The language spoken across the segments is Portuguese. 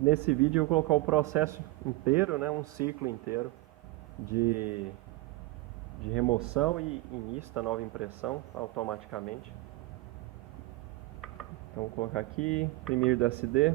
Nesse vídeo eu vou colocar o processo inteiro, né, um ciclo inteiro de remoção e início da nova impressão automaticamente. Então vou colocar aqui, imprimir do SD,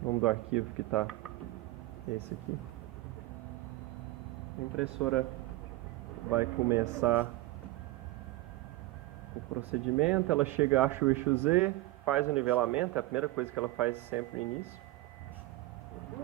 nome do arquivo que está esse aqui. A impressora vai começar o procedimento, ela chega, acha o eixo Z, faz o nivelamento, é a primeira coisa que ela faz sempre no início.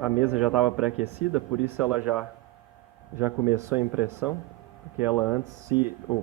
A mesa já estava pré-aquecida, por isso ela já começou a impressão, porque ela antes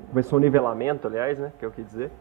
começou o nivelamento, aliás, né, que eu quis dizer,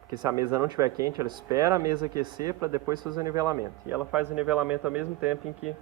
porque se a mesa não estiver quente, ela espera a mesa aquecer para depois fazer o nivelamento. E ela faz o nivelamento ao mesmo tempo em que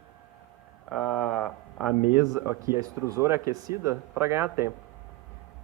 a mesa, aqui a extrusora é aquecida para ganhar tempo.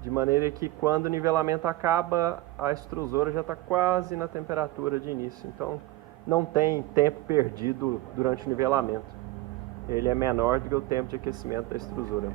De maneira que quando o nivelamento acaba, a extrusora já está quase na temperatura de início. Então não tem tempo perdido durante o nivelamento. Ele é menor do que o tempo de aquecimento da extrusora.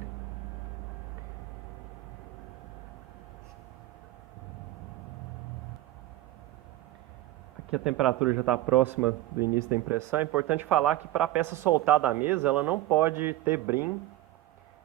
Aqui a temperatura já está próxima do início da impressão. É importante falar que para a peça soltar da mesa, ela não pode ter brim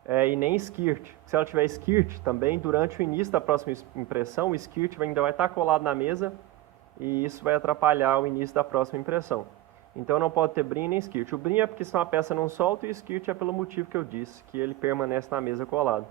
e nem skirt. Se ela tiver skirt também, durante o início da próxima impressão, o skirt ainda vai estar colado na mesa e isso vai atrapalhar o início da próxima impressão. Então não pode ter brim nem skirt. O brim é porque senão a peça não solta e o skirt é pelo motivo que eu disse, que ele permanece na mesa colado.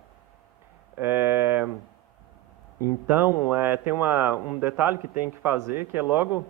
Então tem um detalhe que tem que fazer, que é logo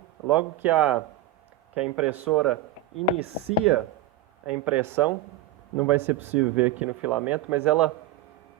que a impressora inicia a impressão, não vai ser possível ver aqui no filamento, mas ela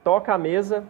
toca a mesa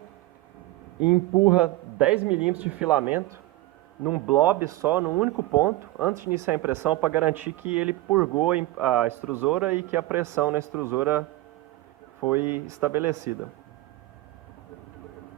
e empurra 10 milímetros de filamento num blob só, num único ponto, antes de iniciar a impressão, para garantir que ele purgou a extrusora e que a pressão na extrusora foi estabelecida.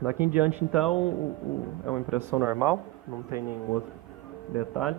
Daqui em diante, então, é uma impressão normal, não tem nenhum outro detalhe.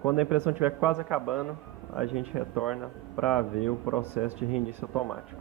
Quando a impressão estiver quase acabando, a gente retorna para ver o processo de reinício automático.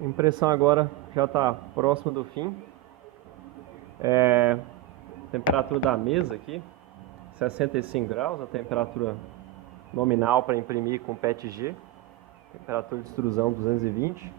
A impressão agora já está próxima do fim. Temperatura da mesa aqui, 65 graus, a temperatura nominal para imprimir com PETG. Temperatura de extrusão 220.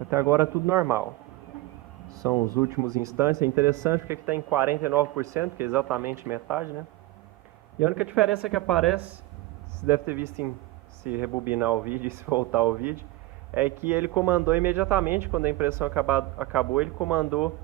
Até agora tudo normal. São os últimos instantes. É interessante porque aqui está em 49%, que é exatamente metade, né? E a única diferença que aparece, você deve ter visto se rebobinar o vídeo e se voltar o vídeo, é que ele comandou imediatamente, quando a impressão acabou, ele comandou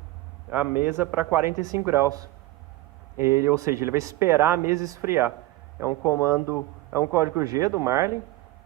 a mesa para 45 graus. Ou seja, ele vai esperar a mesa esfriar. É um código G do Marlin,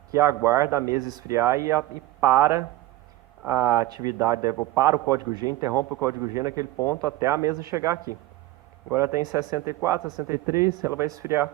que aguarda a mesa esfriar e para a atividade, para o código G, interrompe o código G naquele ponto até a mesa chegar aqui. Agora tem 64, 63, ela vai esfriar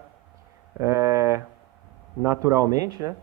naturalmente, né?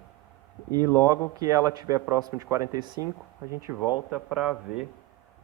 E logo que ela estiver próximo de 45, a gente volta para ver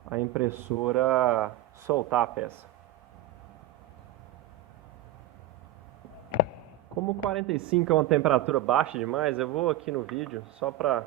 a impressora soltar a peça. Como 45 é uma temperatura baixa demais, eu vou aqui no vídeo, só para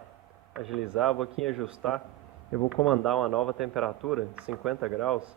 agilizar, vou aqui em ajustar, eu vou comandar uma nova temperatura de 50 graus,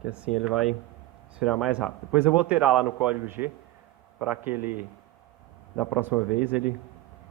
que assim ele vai esfriar mais rápido. Depois eu vou alterar lá no código G, para que ele, da próxima vez, ele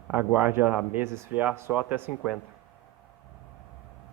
aguarde a mesa esfriar só até 50.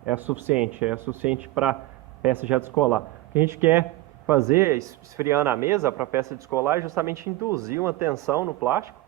É suficiente para a peça já descolar. O que a gente quer fazer, esfriando a mesa para a peça descolar, é justamente induzir uma tensão no plástico,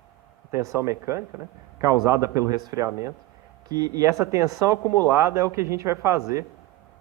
tensão mecânica, né, causada pelo resfriamento. E essa tensão acumulada é o que a gente vai fazer,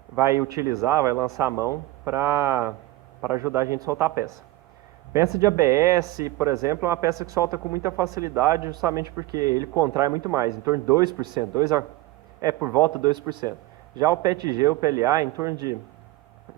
vai utilizar, vai lançar a mão para ajudar a gente a soltar a peça. Peça de ABS, por exemplo, é uma peça que solta com muita facilidade, justamente porque ele contrai muito mais, em torno de 2%, por volta de 2%. Já o PETG, o PLA, em torno de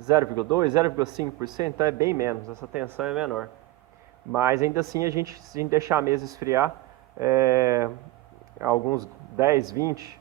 0,2%, 0,5%, então é bem menos, essa tensão é menor. Mas ainda assim, se a gente deixar a mesa esfriar, alguns 10, 20,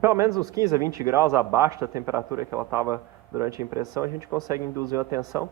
pelo menos uns 15 a 20 graus abaixo da temperatura que ela estava durante a impressão, a gente consegue induzir a tensão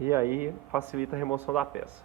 e aí facilita a remoção da peça.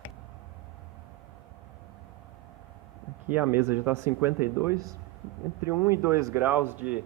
Aqui a mesa já está 52, entre 1 e 2 graus de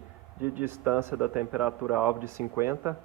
distância da temperatura alvo de 50,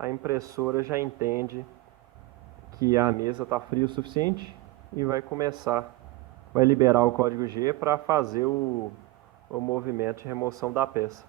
a impressora já entende que a mesa está fria o suficiente e vai liberar o código G para fazer o movimento de remoção da peça.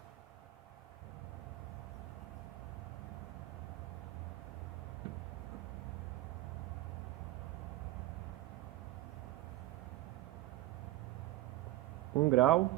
Um grau.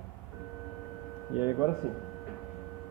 E aí agora sim.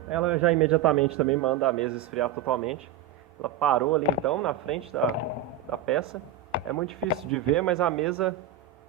Ela já imediatamente também manda a mesa esfriar totalmente. Ela parou ali então na frente da peça. É muito difícil de ver, mas a mesa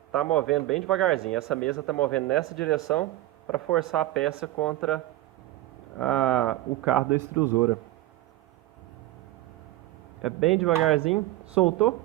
está movendo bem devagarzinho. Essa mesa está movendo nessa direção para forçar a peça contra o carro da extrusora. É bem devagarzinho, soltou.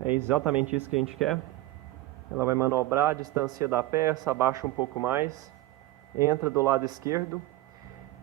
É exatamente isso que a gente quer. Ela vai manobrar a distância da peça, abaixa um pouco mais, entra do lado esquerdo.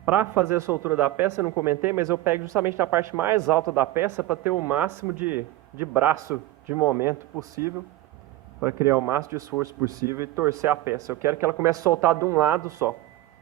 Para fazer a soltura da peça, eu não comentei, mas eu pego justamente na parte mais alta da peça para ter o máximo de braço de momento possível, para criar o máximo de esforço possível e torcer a peça. Eu quero que ela comece a soltar de um lado só.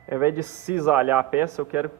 Ao invés de cisalhar a peça, eu quero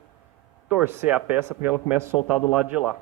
torcer a peça para que ela comece a soltar do lado de lá.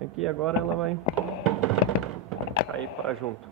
Aqui agora ela vai cair para junto.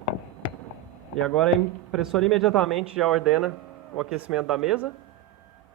E agora a impressora imediatamente já ordena o aquecimento da mesa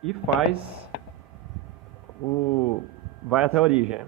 e vai até a origem.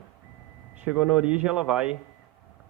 Chegou na origem, ela vai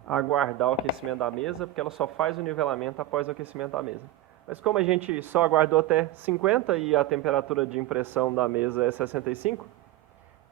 aguardar o aquecimento da mesa, porque ela só faz o nivelamento após o aquecimento da mesa. Mas como a gente só aguardou até 50 e a temperatura de impressão da mesa é 65,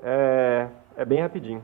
é bem rapidinho.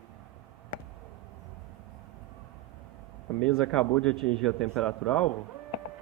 A mesa acabou de atingir a temperatura alvo,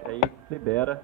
aí libera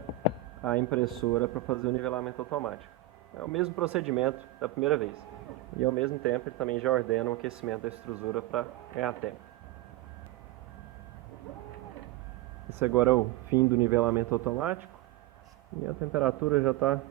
a impressora para fazer o nivelamento automático. É o mesmo procedimento da primeira vez. E ao mesmo tempo ele também já ordena o aquecimento da extrusora para ganhar tempo. Esse agora é o fim do nivelamento automático. E a temperatura já está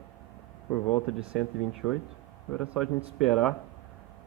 por volta de 128. Agora é só a gente esperar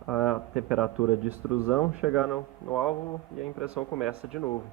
a temperatura de extrusão chegar no alvo e a impressão começa de novo.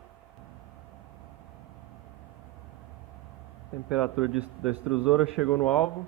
A temperatura da extrusora chegou no alvo.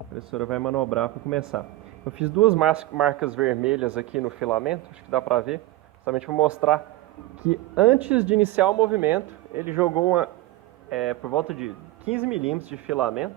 A impressora vai manobrar para começar. Eu fiz duas marcas vermelhas aqui no filamento, acho que dá para ver, justamente para mostrar que antes de iniciar o movimento, ele jogou por volta de 15 milímetros de filamento,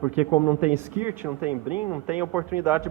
porque como não tem skirt, não tem brim, não tem oportunidade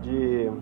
de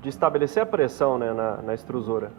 de estabelecer a pressão, né, na extrusora.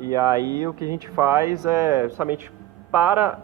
E aí o que a gente faz é justamente para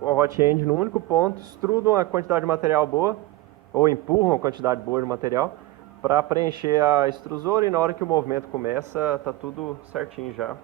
o hot end no único ponto, extrudam a quantidade de material boa, ou empurram a quantidade boa de material, para preencher a extrusora, e na hora que o movimento começa, tá tudo certinho já.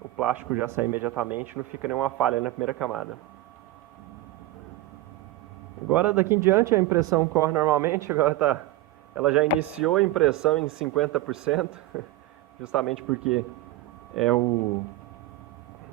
O plástico já sai imediatamente, não fica nenhuma falha na primeira camada. Agora daqui em diante a impressão corre normalmente, agora ela já iniciou a impressão em 50%, justamente porque é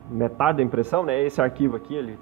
metade da impressão, né? Esse arquivo aqui, ele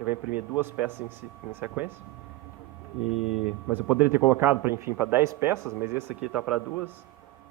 vai imprimir duas peças em sequência. Mas eu poderia ter colocado para 10 peças, mas esse aqui está para duas.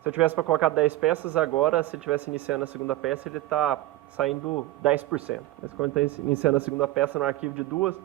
Se eu tivesse para colocar 10 peças, agora, se ele estivesse iniciando a segunda peça, ele está saindo 10%. Mas quando está iniciando a segunda peça no arquivo de duas,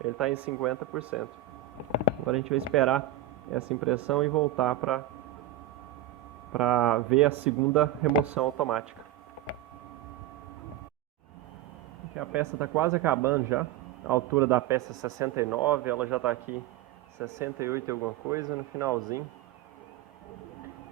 ele está em 50%. Agora a gente vai esperar essa impressão e voltar para ver a segunda remoção automática. Aqui a peça está quase acabando já. A altura da peça é 69, ela já está aqui 68 e alguma coisa, no finalzinho.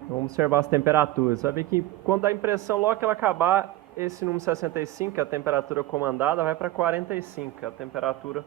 Vamos observar as temperaturas. Você vai ver que quando a impressão, logo que ela acabar, esse número 65, a temperatura comandada, vai para 45, a temperatura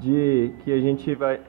que a gente vai...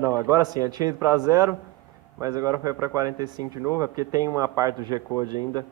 não, agora sim, eu tinha ido para 0, mas agora foi para 45 de novo, é porque tem uma parte do G-Code ainda,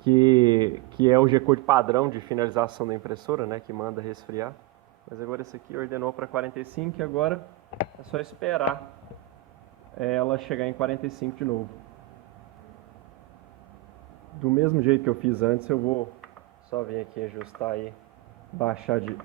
que é o G-Code padrão de finalização da impressora, né, que manda resfriar. Mas agora esse aqui ordenou para 45 e agora é só esperar ela chegar em 45 de novo. Do mesmo jeito que eu fiz antes, eu vou só vir aqui ajustar aí,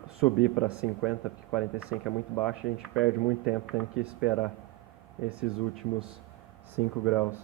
subir para 50, porque 45 é muito baixo e a gente perde muito tempo tendo que esperar esses últimos 5 graus.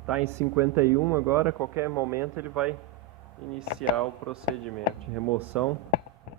Está em 51 agora, a qualquer momento ele vai iniciar o procedimento de remoção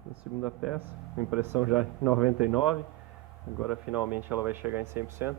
da segunda peça. A impressão já é 99, agora finalmente ela vai chegar em 100%.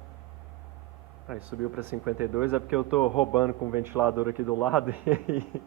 Aí subiu para 52, é porque eu estou roubando com o ventilador aqui do lado e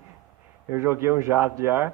eu joguei um jato de ar,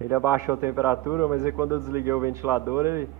ele abaixou a temperatura, mas aí quando eu desliguei o ventilador ele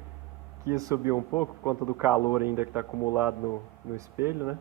quis subir um pouco por conta do calor ainda que está acumulado no espelho, né?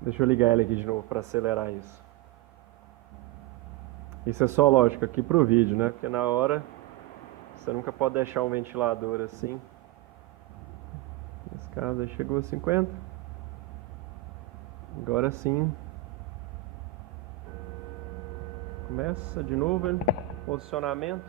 Deixa eu ligar ele aqui de novo para acelerar isso. Isso é só lógico aqui pro vídeo, né? Porque na hora você nunca pode deixar um ventilador assim. Nesse caso aí chegou a 50. Agora sim. Começa de novo, hein? Posicionamento.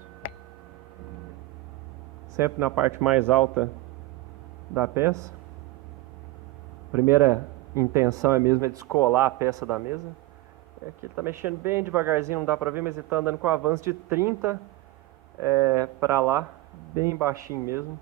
Sempre na parte mais alta da peça. Primeira intenção é mesmo descolar a peça da mesa. Aqui ele está mexendo bem devagarzinho, não dá para ver, mas ele está andando com avanço de 30 para lá, bem baixinho mesmo.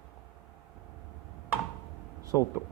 Soltou.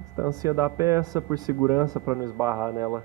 Distância da peça, por segurança, para não esbarrar nela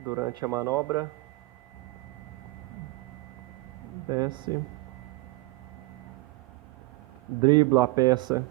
durante a manobra. Desce. Dribla a peça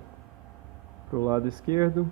para o lado esquerdo.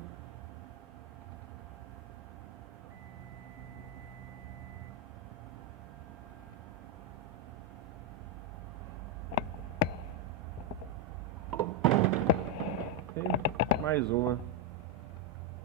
Mais uma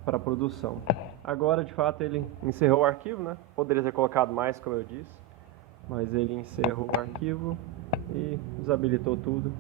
para a produção. Agora, de fato, ele encerrou o arquivo, né? Poderia ter colocado mais, como eu disse, mas ele encerrou o arquivo e desabilitou tudo.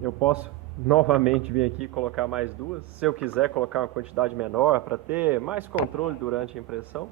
Eu posso novamente vir aqui e colocar mais duas, se eu quiser colocar uma quantidade menor para ter mais controle durante a impressão,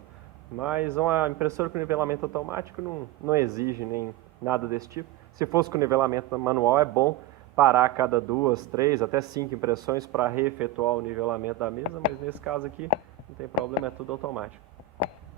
mas uma impressora com nivelamento automático não exige nem nada desse tipo. Se fosse com nivelamento manual, é bom parar a cada 2, 3, até 5 impressões para reefetuar o nivelamento da mesa, mas nesse caso aqui não tem problema, é tudo automático.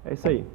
É isso aí.